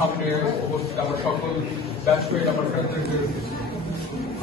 সামনে উপস্থিত আমার সকল ব্যাচমেট, আমার ফ্রেন্ডদেরকে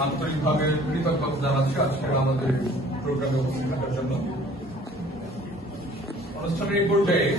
আন্তরিকভাবে কৃতজ্ঞতা জানাচ্ছি আজকের আমাদের প্রোগ্রামে উপস্থিত থাকার জন্য। অনুষ্ঠানের এই পর্যায়ে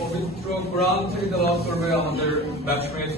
পবিত্র কোরআন থেকে তেলাওয়াত করবে আমাদের ব্যাচমেট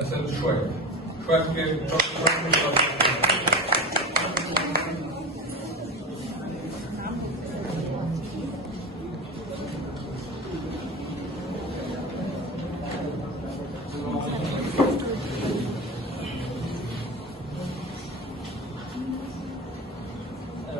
এসএম শোয়েব। শোয়েবকে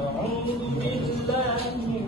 أعوذ بالله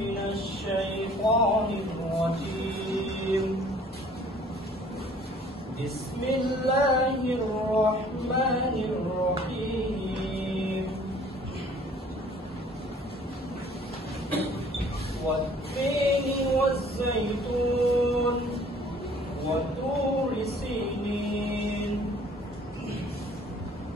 من الشيطان الرجيم. بسم الله الرحمن الرحيم. والتين والزيتون وطور سينين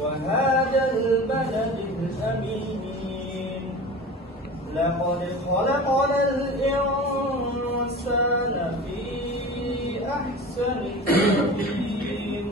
وهذا البلد الأمين. لقد خلقنا الإنسان في أحسن تقويم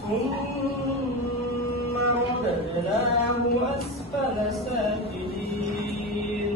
ثم رددناه أسفل سافلين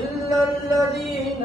إلا الذين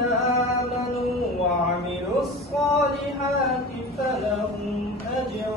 آمنوا وعملوا الصالحات فلهم أجر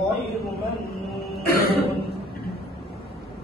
غير ممنون.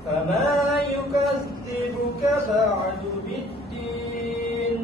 فما يكذبك بعد بالدين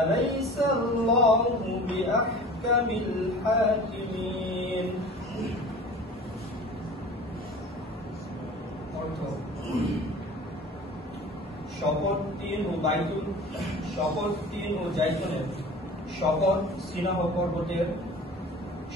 أليس الله بأحكم الحاكمين. শপথ তিন ও জাইতুনের, শপথ সিনাহ পর্বতের,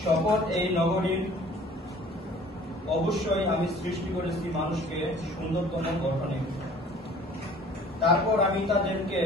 শপথ এই নগরীর। অবশ্যই আমি সৃষ্টি করেছি মানুষকে সুন্দরতম গঠনে। তারপর আমি তাদেরকে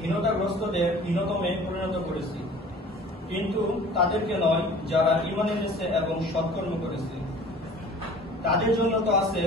হীনতাগ্রস্তদের হীনতমে পরিণত করেছি, কিন্তু তাদেরকে নয় যারা ঈমান এনেছে এবং সৎকর্ম করেছে। তাদের জন্য তো আছে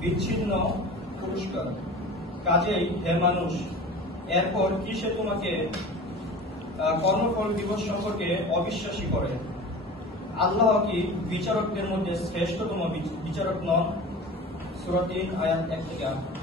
বিচ্ছিন্ন পুরস্কার। কাজেই হে মানুষ, এরপর কি সে তোমাকে কর্মফল দিবস সম্পর্কে অবিশ্বাসী করে? আল্লাহ কি বিচারকদের মধ্যে শ্রেষ্ঠতম বিচারক নন? সূরা 3 আয়াত 1 থেকে 8।